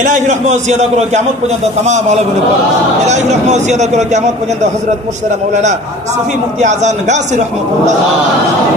इलाही रहमत ज़ियादा करो क़यामत पर्यंत तमाम आलमीन पर। इलाही रहमत ज़ियादा करो क़यामत पर्यंत हज़रत मुश्तरा मौलाना सूफी मुफ्ती आज़ान गाज़ी रहमतुल्लाह।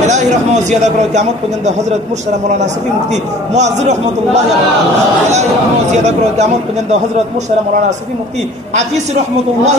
इलाही रहमत ज़ियादा करो क़यामत पर्यंत हज़रत मुश्तरा मौलाना सूफी मुफ्ती मुअज़्ज़िर रहमतुल्लाह। इलाही रहमत ज़ियादा करो क़यामत पर्यंत हज़रत मुश्तरा मौलाना सूफी मुफ्ती आतीस रहमतुल्लाह।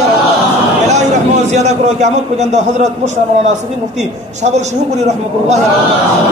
इलाही रहमत ज़ियादा करो क़यामत पर्यंत हज़रत मुश्तरा मौलाना सूफी मुफ्ती शाबुल शिहुपुरी रहमतुल्लाह।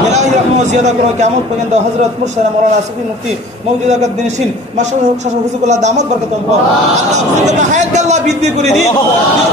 इलाही रहमत ज़ियादा करो क़यामत पर्यंत हज़रत मुश्तरा मौलाना सूफी मुफ्ती मौजूदा कद्दिनशीन মাশরুহ শাসক হুজুরুল্লাহ দামাত বরকতুম পর আল্লাহ হুজুরকে হায়াত আল্লাহ বৃদ্ধি করে দিন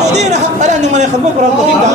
দীর্ঘদিন হাক্কারে নিমানে খিদমত করার তৌফিক দান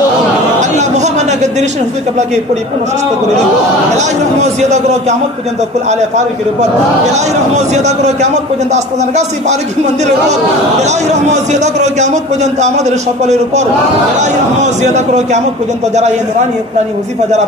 আল্লাহ মুহাম্মদ কদ্দিনশীন হুজুর কিবলাকে পরিপূর্ণ সুস্থ করে দিন। ইলাহি রহমত জিয়াদা করো কিয়ামত পর্যন্ত কুল আলে ফারুকের উপর। ইলাহি রহমত জিয়াদা করো কিয়ামত পর্যন্ত আস্তানার গাছি ফারুকি মন্দিরের উপর। ইলাহি রহমত জিয়াদা করো কিয়ামত পর্যন্ত আমাদের সকলের উপর। ইলাহি রহমত জিয়াদা করো কিয়ামত পর্যন্ত যারা এই নুরানি ইফতানি ওজিফা যারা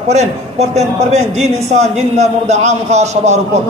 পড়বেন জিন ইনসান জিন্নাত মুর্দা আম খা সবার উপর।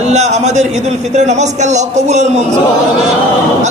আল্লাহ আমাদের ঈদুল ফিতরের নামাজকে আল্লাহ কবুল আর মঞ্জুর করে নিন।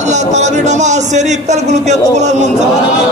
আল্লাহ তারাবির নামাজ সেহরি ইফতারগুলোকে কবুল আর মঞ্জুর করে নিন।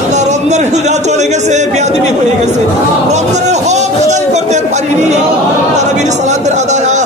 আল্লাহ রমজানের রোজা চলে গেছে, বেয়াদবি হয়ে গেছে, রমজানের হক আদায় করতে পারিনি, তারাবির সালাতের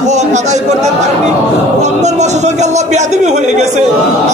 হক আদায় করতে পারিনি। রমজান মাসের সঙ্গে আল্লাহ বেয়াদবি হয়ে গেছে,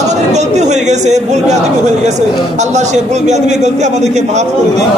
আমাদের গলতি হয়ে গেছে, ভুল বেয়াদবি হয়ে গেছে। আল্লাহ সে ভুল বেয়াদবি গলতি আমাদেরকে মাফ করে দিন।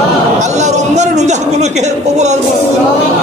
আল্লাহ রমজানের রোজাগুলোকে কবুল আর মঞ্জুর করে নিন।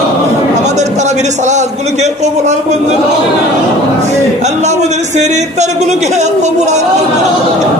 আমাদের তারাবির সালাতগুলোকে কবুল আর মঞ্জুর করে নিন। আল্লাহ আমাদের সেহরি ইফতারগুলোকে কবুল আর মঞ্জুর করে দিন।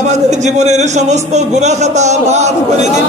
আমাদের জীবনের সমস্ত গুনাহ খাতা মাফ করে দিন।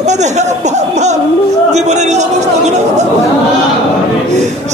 আমাদের আব্বা আম্মা জীবনের সমস্ত গুনাহ খাতা,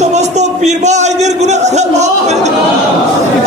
সমস্ত পীর ভাইদের গুনাহ খাতা মাফ করে দিন।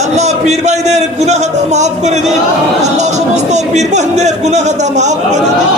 আল্লাহ পীর ভাইদের গুনাহ খাতা মাফ করে দিন। আল্লাহ সমস্ত পীর ভাইদের গুনাহ খাতা মাফ করে দিন।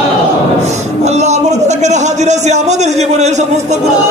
আল্লাহ আমরা এখানে হাজির আছি, আমাদের জীবনের সমস্ত গুনাহ,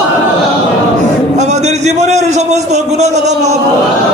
আমাদের জীবনের সমস্ত গুনাহ খাতা মাফ করে দিন।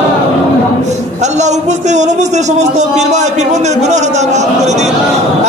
আল্লাহ উপস্থিত অনুপস্থিত সমস্ত পীর ভাই পীর বোনদের গুনাহ খাতা মাফ করে দিন।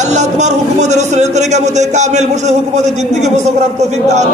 আল্লাহ তোমার হুকুমতের রাসূলের তরিকার মধ্যে কামেল মুর্শিদ হুকুমতের জিন্দেগি বসবাস করার তৌফিক দান।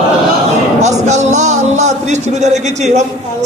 আজকে আল্লাহ 30 রোজা রেখেছি,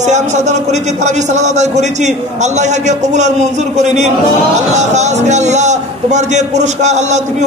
সিয়াম সাধনা করেছি, তারাবি সালাত আদায় করেছি। আল্লাহ ইহাকে কবুল আর মঞ্জুর করে নিন। আল্লাহ আজকে আল্লাহ তোমার যে পুরস্কার, আল্লাহ তুমি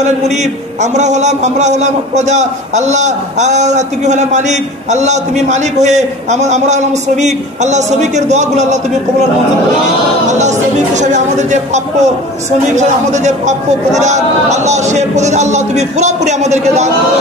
হলেন মুনিব, আমরা হলাম প্রজা। আল্লাহ তুমি হলে মালিক, আল্লাহ তুমি মালিক হয়ে আমরা হলাম শ্রমিক। আল্লাহ শ্রমিকের দোয়াগুলো আল্লাহ তুমি কবুল আর মঞ্জুর করে নিন। আল্লাহ শ্রমিক হিসাবে আমাদের যে প্রাপ্য, শ্রমিক হিসাবে আমাদের যে প্রাপ্য প্রতিদান, আল্লাহ সে প্রতিদান আল্লাহ তুমি পুরোপুরি আমাদেরকে দান করো।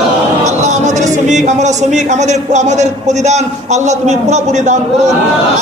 আল্লাহ আমাদের শ্রমিক, আমরা শ্রমিক, আমাদের প্রতিদান আল্লাহ তুমি পুরোপুরি দান করুন।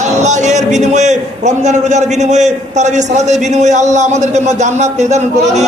আল্লাহ এর বিনিময়ে, রমজানের রোজার বিনিময়ে, তারাবির সালাতের বিনিময়ে আল্লাহ আমাদের জন্য জান্নাত নির্ধারণ করে দিন।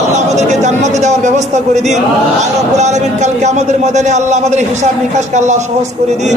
আল্লাহ আমাদেরকে জান্নাতে যাওয়ার ব্যবস্থা করে দিন। আয় রব্বুল আলামিন কালকে আমাদের ময়দানে আল্লাহ আমাদের হিসাব নিকাশকে আল্লাহ সহজ করে দিন।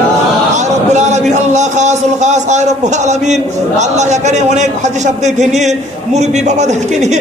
আয় রব্বুল আলামিন আল্লাহ খাসুল খাস, আয় রব্বুল আলামিন আল্লাহ এখানে অনেক হাজী সাহেবদেরকে নিয়ে, মুরব্বী বাবাদেরকে নিয়ে,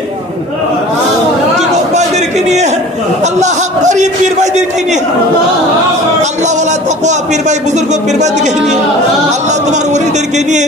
যুবক ভাইদেরকে নিয়ে, আল্লাহ হাক্কারি পীর ভাইদেরকে নিয়ে, আল্লাহ ওয়ালা তাকওয়া পীর ভাই বুজুর্গ পীর ভাইদেরকে নিয়ে, আল্লাহ তোমার ওলিদেরকে নিয়ে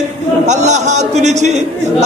আল্লাহ হাত তুলেছি।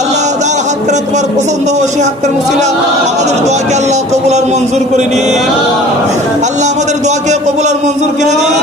আল্লাহ যার হাত করে তোমার পছন্দ হয় সে হাতের মুসিলা আমাদের দোয়াকে আল্লাহ কবুল আর মঞ্জুর করে নিন। আল্লাহ আমাদের দোয়াকে কবুল আর মঞ্জুর করে নিন।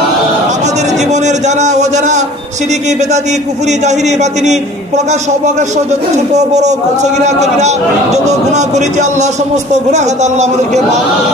আমাদের জীবনের জানা অজানা শিরকি বেদাতি কুফরি জাহিরি বাতিনি প্রকাশ্য অপ্রকাশ্য যত ছোট বড় সগীরা কবিরা যত গুনাহ করেছি আল্লাহ সমস্ত গুনাহ খাতা আল্লাহ আমাদেরকে মাফ করে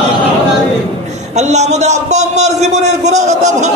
দিন। আল্লাহ আমাদের আব্বা আম্মার জীবনের গুনাহ খাতা মাফ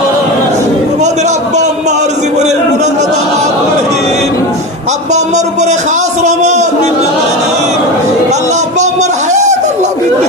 করে দিন। আমাদের আব্বা আম্মার জীবনের গুনাহ খাতা মাফ করে দিন। আব্বা আম্মার উপরে খাস রহমত বৃদ্ধি করে দিন। আল্লাহ আব্বা আম্মার হায়াত আল্লাহ বৃদ্ধি,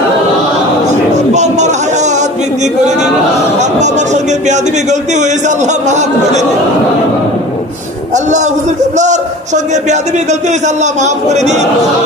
আব্বা আম্মার হায়াত বৃদ্ধি করে দিন। আব্বা আম্মার সঙ্গে বেয়াদবি গলতি হয়েছে আল্লাহ মাফ করে দিন। আল্লাহ হুজুর কিবলার সঙ্গে বেয়াদবি গলতি হয়েছে আল্লাহ মাফ করে দিন।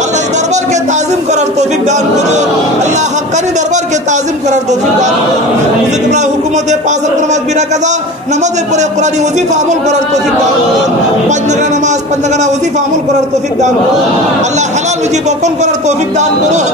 আল্লাহ দরবারকে তাজিম করার তৌফিক দান করুন। আল্লাহ হাক্কানি দরবারকে তাজিম করার তৌফিক দান করুন। হুজুর কিবলার হুকুমতে 5 ওয়াক্ত নামাজ বিনা কাজা নামাজের পরে কোরআনী ওজিফা আমল করার তৌফিক দান করুন। 5 নাগারা নামাজ 5 নাগারা ওজিফা আমল করার তৌফিক দান করুন। আল্লাহ হালাল রুজি বক্ষণ করার তৌফিক দান করুন।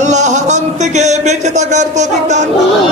আল্লাহ হারাম থেকে বেঁচে থাকার তৌফিক দান করুন।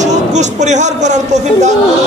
সুদ ঘুষ পরিহার করার তৌফিক দান করুন।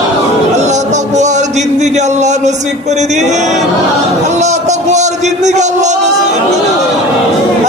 আল্লাহ তাকওয়ার জিন্দেগি আল্লাহ নসিব করে দিন। আল্লাহ তাকওয়ার জিন্দেগি আল্লাহ নসিব করে দিন।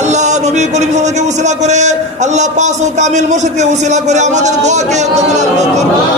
আল্লাহ নবী করিম সাল্লাল্লাহু আলাইহি ওয়াসাল্লামকে উসিলা করে, আল্লাহ পাঁচ ও কামিল মুর্শিদকে উসিলা করে আমাদের দোয়াকে কবুল আর মঞ্জুর করুন।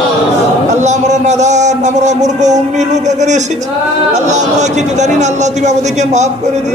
আল্লাহ আমরা নাদান, আমরা মূর্খ উম্মি লোক এখানে এসেছি। আল্লাহ আমরা কিছু জানি না, আল্লাহ তুমি আমাদেরকে মাফ করে দিন।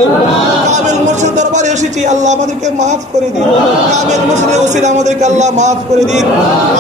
কামেল মুর্শিদ দরবারে এসেছি, আল্লাহ আমাদেরকে মাফ করে দিন। কামেল মুর্শিদের ওসিলা আমাদেরকে আল্লাহ মাফ করে দিন।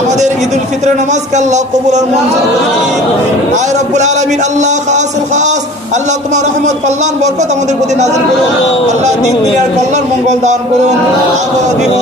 আমাদের ঈদুল ফিতরের নামাজকে আল্লাহ কবুল আর মঞ্জুর করে দিন। আয় রব্বুল আলামিন, আল্লাহ খাসুল খাস, আল্লাহ তোমার রহমত কল্যাণ বরকত আমাদের প্রতি নাযিল করুন। আল্লাহ দিন দুনিয়ার কল্যাণ মঙ্গল দান করুন।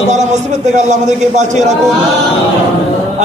বারা মুসিবত থেকে আল্লাহ আমাদেরকে বাঁচিয়ে রাখুন।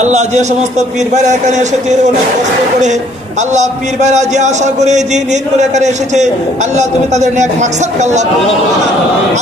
আল্লাহ যে সমস্ত পীর ভাইরা এখানে এসেছে অনেক কষ্ট করে, আল্লাহ পীর ভাইরা যে আশা করে যে নিয়ত করে এখানে এসেছে, আল্লাহ তুমি তাদের নেক মাকসাদকে আল্লাহ পূর্ণ করে দিন।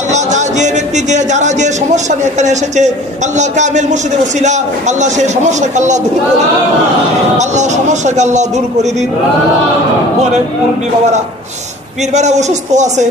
আল্লাহ যে ব্যক্তি যারা যে সমস্যা নিয়ে এখানে এসেছে, আল্লাহ কামেল মুর্শিদের ওসিলা আল্লাহ সেই সমস্যাকে আল্লাহ দূর করে দিন। আল্লাহ সমস্যাকে আল্লাহ দূর করে দিন। অনেক মুরব্বী বাবারা পীর ভাইরা অসুস্থ আছে,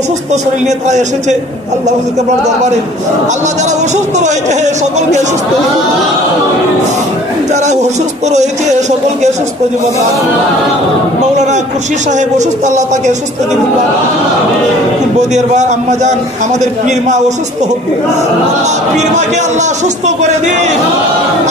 অসুস্থ শরীর নিয়ে তারা এসেছে আল্লাহ আপনার দরবারে। আল্লাহ যারা অসুস্থ রয়েছে সকলকে সুস্থ, যারা অসুস্থ রয়েছে সকলকে সুস্থ জীবন। মৌলানা খুরশিদ সাহেব অসুস্থ, আল্লাহ তাকে সুস্থ জীবন। বদিয়ার বা আম্মা জান আমাদের পীর মা অসুস্থ, আল্লাহ পীর মাকে আল্লাহ সুস্থ করে দিন।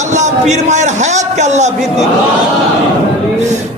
আল্লাহ পীর মায়ের হায়াতকে আল্লাহ বৃদ্ধি করে দিন।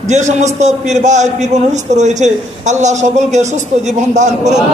যে সমস্ত পীর ভাই পীর বোন অসুস্থ রয়েছে, আল্লাহ সকলকে সুস্থ জীবন দান করুন।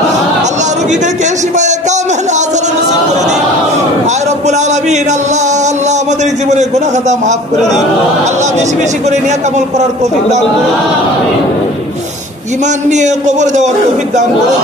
আল্লাহ রোগীদেরকে শিফায়ে কামিল আজর নসিব করে দিন। আয় রব্বুল আলামিন, আল্লাহ আল্লাহ আমাদের জীবনে গুনাহ খাতা মাফ করে দিন। আল্লাহ বেশি বেশি করে নেক আমল করার তৌফিক দান করুন। ইমান নিয়ে কবরে যাওয়ার তৌফিক দান করুন।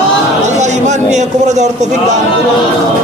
আল্লাহ ইমান নিয়ে কবরে যাওয়ার তৌফিক দান করুন।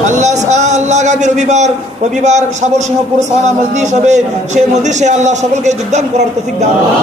আল্লাহ আগামী রবিবার সাবর সিংহপুর সাহানা মজলিস হবে, সেই মজলিসে আল্লাহ সকলকে যোগদান করার তৌফিক দান করুন।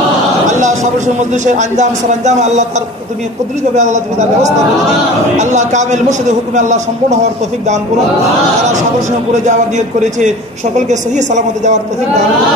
আল্লাহ সাবর সিংহ মজলিসের আঞ্জাম সরঞ্জাম আল্লাহ তার তুমি কুদরতভাবে আল্লাহ তুমি তার ব্যবস্থা করে দিন। আল্লাহ কামেল মুর্শিদের হুকুমে আল্লাহ সম্পূর্ণ হওয়ার তৌফিক দান করুন। যারা সাবর সিংহপুরে যাওয়ার নিয়ত করেছে সকলকে সহি সালামতে যাওয়ার তৌফিক দান করুন।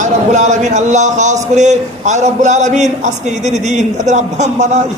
আয় রব্বুল আলামিন, আল্লাহ খাস করে আয় রব্বুল আলামিন আজকে ঈদের দিন তাদের আব্বা আম্মা নাই,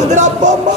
তাদের আব্বা আম্মা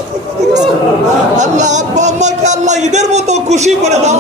আল্লাহ আব্বা আম্মাকে আল্লাহ ঈদের মতো খুশি করে দাও।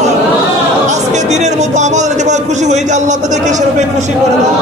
আজকে দিনের মতো আমাদের যেভাবে খুশি হয়েছে আল্লাহ তাদেরকে সেরকম খুশি করে দাও।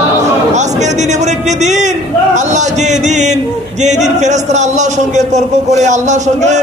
আজকের দিন এমন একটি দিন আল্লাহ যে দিন ফেরেশতারা আল্লাহর সঙ্গে তর্ক করে, আল্লাহর সঙ্গে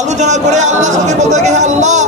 আলোচনা করে, আল্লাহর সঙ্গে বলতে হে আল্লাহ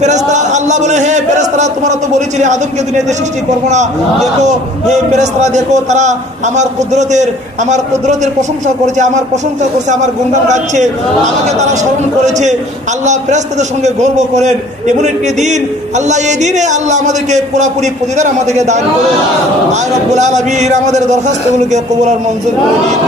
ফেরেশতারা আল্লাহ বলে হে ফেরেশতারা তোমরা তো বলেছিলে আদমকে দুনিয়াতে সৃষ্টি করবো না, দেখো হে ফেরেশতারা দেখো তারা আমার কুদরতের প্রশংসা করেছে, আমার প্রশংসা করছে, আমার গুণগান গাচ্ছে, আমাকে তারা স্মরণ করেছে। আল্লাহ ফেরেশতাদের সঙ্গে গর্ব করেন। এমন একটি দিন আল্লাহ, এই দিনে আল্লাহ আমাদেরকে পুরোপুরি প্রতিদান আমাদেরকে দান করুন। আয় রব্বুল আলামিন আমাদের দরখাস্তগুলোকে কবুল আর মঞ্জুর করে দিন।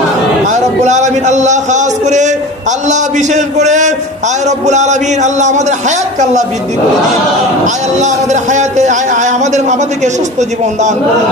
আয় রব্বুল আলামিন আল্লাহ খাস করে আল্লাহ বিশেষ করে আয় রব্বুল আলামিন আল্লাহ আমাদের হায়াতকে আল্লাহ বৃদ্ধি করে দিন। আয় আল্লাহ আমাদের হায়াতে আমাদেরকে সুস্থ জীবন দান করুন।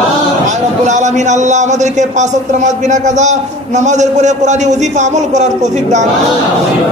আয় রব্বুল আলামিন আল্লাহ আমাদেরকে 5 ওয়াক্ত নামাজ বিনা কাজা নামাজের পরে কোরআনী ওজিফা আমল করার তৌফিক দান করুন।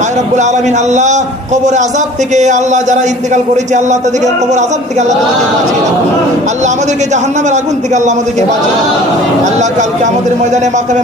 আয় রব্বুল আলামিন আল্লাহ কবর আযাব থেকে আল্লাহ যারা ইন্তেকাল করেছে আল্লাহ তাদেরকে কবর আযাব থেকে আল্লাহ তাদেরকে বাঁচিয়ে রাখুন। আল্লাহ আমাদেরকে জাহান্নামের আগুন থেকে আল্লাহ আমাদেরকে বাঁচিয়ে রাখুন। আল্লাহ কালকে আমাদের ময়দানে মাকামে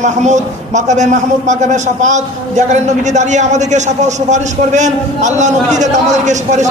মাহমুদ মাকামে শাফাত যেখানে নবীজি দাঁড়িয়ে আমাদেরকে সুপারিশ করবেন, আল্লাহ নবীজি যাতে আমাদেরকে সুপারিশ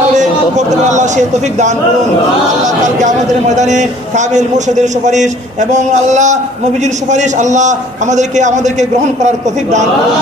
করতে পারে আল্লাহ সে তৌফিক দান করুন। আল্লাহ কালকে আমাদের ময়দানে কামেল মুর্শিদের সুপারিশ এবং আল্লাহ নবীজির সুপারিশ আল্লাহ আমাদেরকে গ্রহণ করার তৌফিক দান করুন।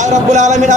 আয় রব্বুল আলামিন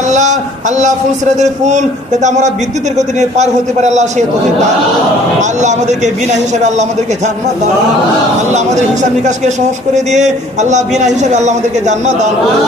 আল্লাহ ফুলসিরাতের ফুল যাতে আমরা বিদ্যুতের গতি নিয়ে পার হতে পারে আল্লাহ সে তৌফিক দান করুন। আল্লাহ আমাদেরকে বিনা হিসাবে আল্লাহ আমাদেরকে জান্নাত দান করুন। আল্লাহ আমাদের হিসাব নিকাশকে সহজ করে দিয়ে আল্লাহ বিনা হিসাবে আল্লাহ আমাদেরকে জান্নাত দান করুন।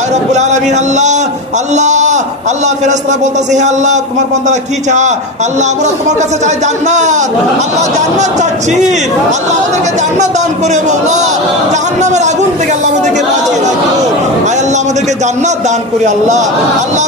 আয় রব্বুল আলামিন আল্লাহ ফেরেশতারা বলতেছে হে আল্লাহ তোমার বান্দারা কি চায়, আল্লাহ আমরা তোমার কাছে চাই জান্নাত, আল্লাহ জান্নাত চাচ্ছি, আল্লাহ আমাদেরকে জান্নাত দান করে মওলা জাহান্নামের আগুন থেকে আল্লাহ আমাদেরকে বাঁচিয়ে রাখো। আয় আল্লাহ আমাদেরকে জান্নাত দান করি আল্লাহ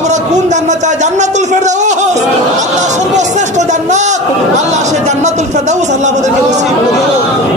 আমরা কোন জান্নাত চাই? জান্নাতুল ফেরদাউস, আল্লাহ সর্বশ্রেষ্ঠ জান্নাত, আল্লাহ সেই জান্নাতুল ফেরদাউস আল্লাহ আমাদেরকে নসিব করো।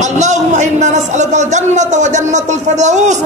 আল্লাহুম্মা ইন্না নাসআলুকাল জান্নাতা ওয়া জান্নাতুল ফেরদাউস,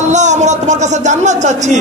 আল্লাহ আমরা তোমার কাছে জান্নাত চাচ্ছি,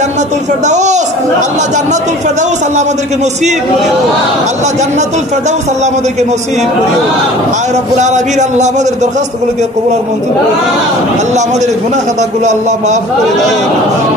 জান্নাতুল ফেরদাউস, আল্লাহ জান্নাতুল ফেরদাউস আল্লাহ আমাদেরকে নসিব করিও, আল্লাহ জান্নাতুল ফেরদাউস আল্লাহ আমাদেরকে নসিব করিও। আয় রব্বুল আলামিন আল্লাহ আমাদের দরখাস্তগুলোকে কবুল আর মঞ্জুর করে দিন। আল্লাহ আমাদের গুনাহ খাতাগুলো আল্লাহ মাফ করে দাও,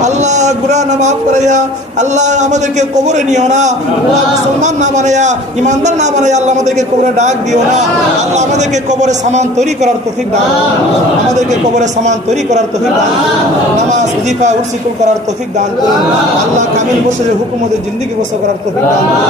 আল্লাহ গুনাহ না মাফ করে দাও, আল্লাহ আমাদেরকে কবরে নিও না, আল্লাহ মুসলমান না বানায়া ইমানদার না বানায়া আল্লাহ আমাদেরকে কবরে ডাক দিও না, আল্লাহ আমাদেরকে কবরে সামান তৈরি করার তৌফিক দান করুন, আমাদেরকে কবরে সামান তৈরি করার তৌফিক দান করুন, নামাজ ওজিফা উরসিকুল করার তৌফিক দান করুন, আল্লাহ কামিল মুর্শিদের হুকুমতে জিন্দেগি বসর করার তৌফিক দান করুন,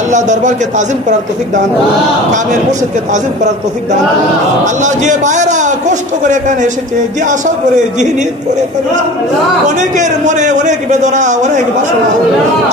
আল্লাহ দরবারকে তাজিম করার তৌফিক দান করুন, কামিল মুর্শিদকে তাজিম করার তৌফিক দান করুন। আল্লাহ যে ভাইরা কষ্ট করে এখানে এসেছে, যে আশা করে, যে নিয়ত করে এখানে এসেছে। অনেকের মনে অনেক বেদনা, অনেক বাসনা।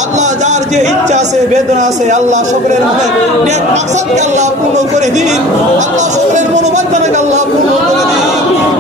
আল্লাহ যার যে ইচ্ছা আছে, বেদনা আছে, আল্লাহ সকলের মনে নেক মাকসাদকে আল্লাহ পূর্ণ করে দিন। আল্লাহ সকলের মনোবাঞ্ছনাকে আল্লাহ পূর্ণ করে দিন।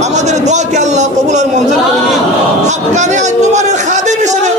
আমাদের দোয়াকে আল্লাহ কবুল আর মঞ্জুর করে দিন। হাক্কানি আঞ্জুমানের খাদিম হিসেবে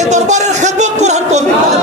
এই দরবারের খেদমত করার তৌফিক দান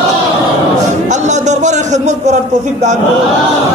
আল্লাহ, দরবারের খেদমত করার তৌফিক দান করুন।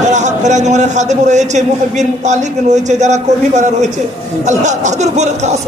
যারা হাক্কানি আঞ্জুমানের খাদিম রয়েছে, মুহিব্বিন মুতাল্লিক রয়েছে, যারা কর্মীরা রয়েছে, আল্লাহ তাদের উপরে খাস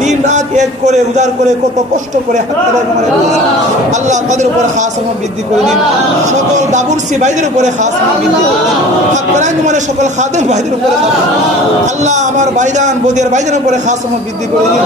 দিন রাত এক করে উজাড় করে কত কষ্ট করে হাক্কানি আঞ্জুমানের আল্লাহ তাদের উপরে খাস রহমত বৃদ্ধি করে দিন। সকল দাবুরসি ভাইদের উপরে খাস রহমত বৃদ্ধি করে দিন। হাক্কানি আঞ্জুমানের সকল খাদেম ভাইদের উপরে আল্লাহ আমার ভাইজান বদিয়ার ভাইজানের উপরে খাস রহমত বৃদ্ধি করে দিন।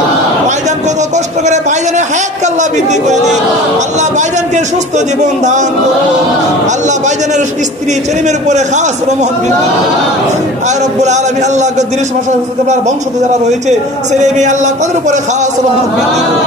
ভাইজান কত কষ্ট করে ভাইজানের হায়াতকে আল্লাহ বৃদ্ধি করে দিন। আল্লাহ ভাইজানকে সুস্থ জীবন দান করুন। আল্লাহ ভাইজানের স্ত্রী ছেলেমেয়ের উপরে খাস রহমত বৃদ্ধি করুন। আয় রব্বুল আলামিন আল্লাহ গদ্দিরিস মাশাআল্লাহ বংশধর যারা রয়েছে, ছেলে মেয়ে আল্লাহ তাদের উপরে খাস রহমত বৃদ্ধি করুন।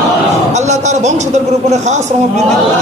আল্লাহ তার বংশধরদের উপরে খাস রহমত বৃদ্ধি করুন।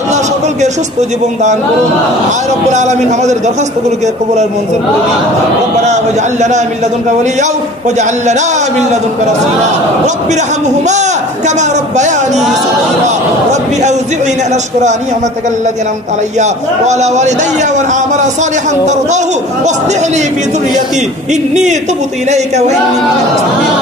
আল্লাহ সকলকে সুস্থ জীবন দান করুন। আয় রব্বুল আলামিন আমাদের দরখাস্তগুলোকে কবুল আর মঞ্জুর করে দিন। রব্বানা ওয়াজআল লানা মিন লাদুনকা ওয়ালিয়্যা ওয়াজআল লানা মিন লাদুনকা রাসূলা রব্বিরহামহুমা কামা রব্বায়ানি সগীরা রব্বি আউজি'নি আন আশকুরা নি'মাতাকা আল্লাতী আন'আমতা আলাইয়া ওয়া আলা ওয়ালিদাইয়া ওয়া আ'মালা সালিহান তারদাহু ওয়াসলিহ লি ফি যুররিয়্যাতি ইন্নী তুবতু ইলাইকা ওয়া ইন্নী মিনাল মুসলিমিন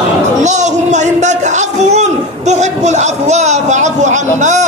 আল্লাহুম্মা ইন্নাকা আফউন তুহিব্বুল আফওয়া ফাআফু আন্না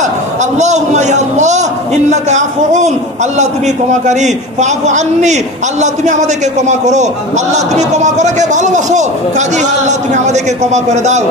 আল্লাহুম্মা ইয়া আল্লাহ ইন্নাকা আফউন, আল্লাহ তুমি ক্ষমাকারী, ফাআফু আন্নি, আল্লাহ তুমি আমাদেরকে ক্ষমা করো। আল্লাহ তুমি ক্ষমা করাকে ভালোবাসো, কাজী আল্লাহ তুমি আমাদেরকে ক্ষমা করে দাও।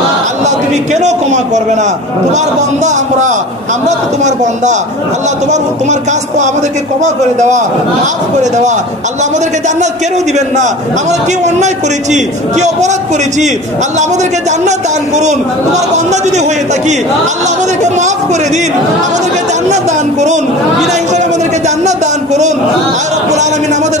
আল্লাহ তুমি কেন ক্ষমা করবে না? তোমার বান্দা আমরা তো তোমার বান্দা। আল্লাহ তোমার কাজ তো আমাদেরকে ক্ষমা করে দেওয়া, মাফ করে দেওয়া। আল্লাহ আমাদেরকে জান্নাত কেন দিবেন না? আমরা কি অন্যায় করেছি, কি অপরাধ করেছি? আল্লাহ আমাদেরকে জান্নাত দান করুন। তোমার বান্দা যদি হয়ে থাকি আল্লাহ আমাদেরকে মাফ করে দিন, আমাদেরকে জান্নাত দান করুন, বিনা হিসাবে আমাদেরকে জান্নাত দান করুন। আয় রব্বুল আলামিন আমাদের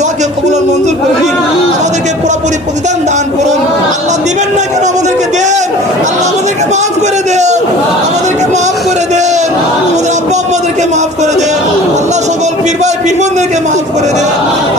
দোয়াকে কবুল আর মঞ্জুর করে দিন। আমাদেরকে পুরোপুরি প্রতিদান দান করুন। আল্লাহ দিবেন না কেন? আমাদেরকে দেন। আল্লাহ আমাদেরকে মাফ করে দেন, আমাদেরকে মাফ করে দেন, আমাদের আব্বা আম্মাদেরকে মাফ করে দেন। আল্লাহ সকল পীর ভাই পীর বোনদেরকে মাফ করে দেন।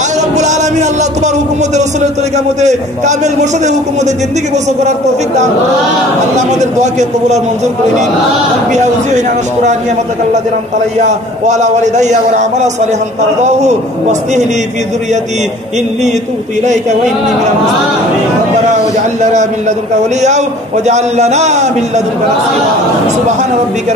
আয় রব্বুল আলামিন আল্লাহ তোমার হুকুমতে রাসূলের তরিকা মতে কামেল মুর্শিদের হুকুমতে জিন্দেগি বসর করার তৌফিক দান করুন। আল্লাহ আমাদের দোয়াকে কবুল আর মঞ্জুর করে নিন। রব্বি আউজি'নি আন আশকুরা নি'মাতাকা আল্লাতী আন'আমতা আলাইয়া ওয়া আলা ওয়ালিদাইয়া ওয়া আমালা সালিহান তারদাহু ওয়াসলিহ লি ফি যুররিয়্যাতি ইন্নী তুবতু ইলাইকা ওয়া ইন্নী মিনাল মুসলিমিন রব্বানা ওয়াজআল লানা মিন লাদুনকা ওয়ালিয়্যা ওয়াজআল লানা মিন লাদুনকা নাসীরা সুবহানা রাব্বিকা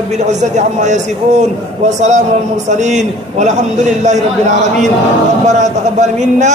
রাব্বিল ইজ্জাতি আম্মা ইয়াসিফুন ওয়া সালামুন আলাল মুরসালিন ওয়ালহামদুলিল্লাহি রাব্বিল আলামিন রব্বানা তাকাব্বাল মিন্না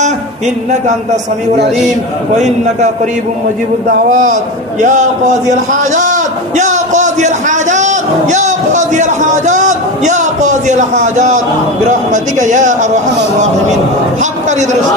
ইন্নাকা আনতাস সামিউল আলিম ওয়া ইন্নাকা করিবুম মুজিবুদ দাওয়াত ইয়া কাযিয়াল হাজাত ইয়া কাযিয়াল হাজাত ইয়া কাযিয়াল হাজাত ইয়া কাযিয়াল হাজাত বিরহমাতিকা ইয়া আরহামার রাহিমিন। হাক্কানি দরুদ।